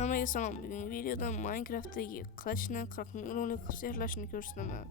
Hammaga salom. Bugungi videoda Minecraftdagi qilichni 40 ming ulovli qilib sehrlashni ko'rsataman.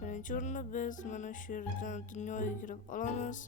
Birinchi o'rinda biz mana shu yerdan dunyoga kirib olamiz.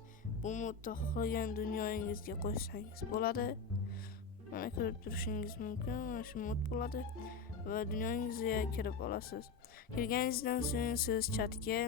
Bu modda xohlagan dunyoyingizga qo'shsangiz bo'ladi. Mana ko'rib turishingiz mumkin. Mana shu mod bo'ladi va dunyoyingizga kirib olasiz. Kirganingizdan so'ng siz chatga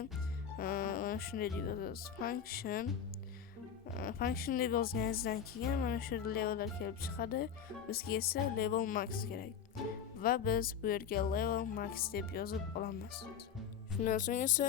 mana shunday deb yozasiz: function deb yozganingizdan keyin mana shu levellar kelib chiqadi. Bizga esa level max kerak va biz bu yerga level max deb yozib olamiz. Shundan so'ng esa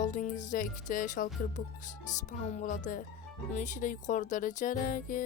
oldingizda ikkita shulker box spawn bo'ladi. Uning ichida yuqori darajadagi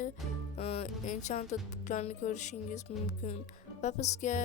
enchanted booklarni ko'rishingiz mumkin va bizga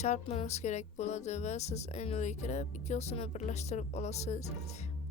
sharpness kerak bo'ladi va siz endi kirib ikkovsini birlashtirib olasiz.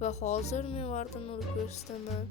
Va hozir men vardani urib ko'rsataman.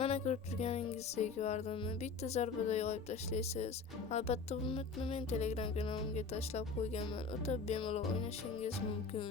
Mana ko'rib turganingizdek vardani bitta zarbada yoyib tashlaysiz. Albatta buni men Telegram kanalimga tashlab qo'yganman. O'ta bemalol o'ynashingiz mumkin.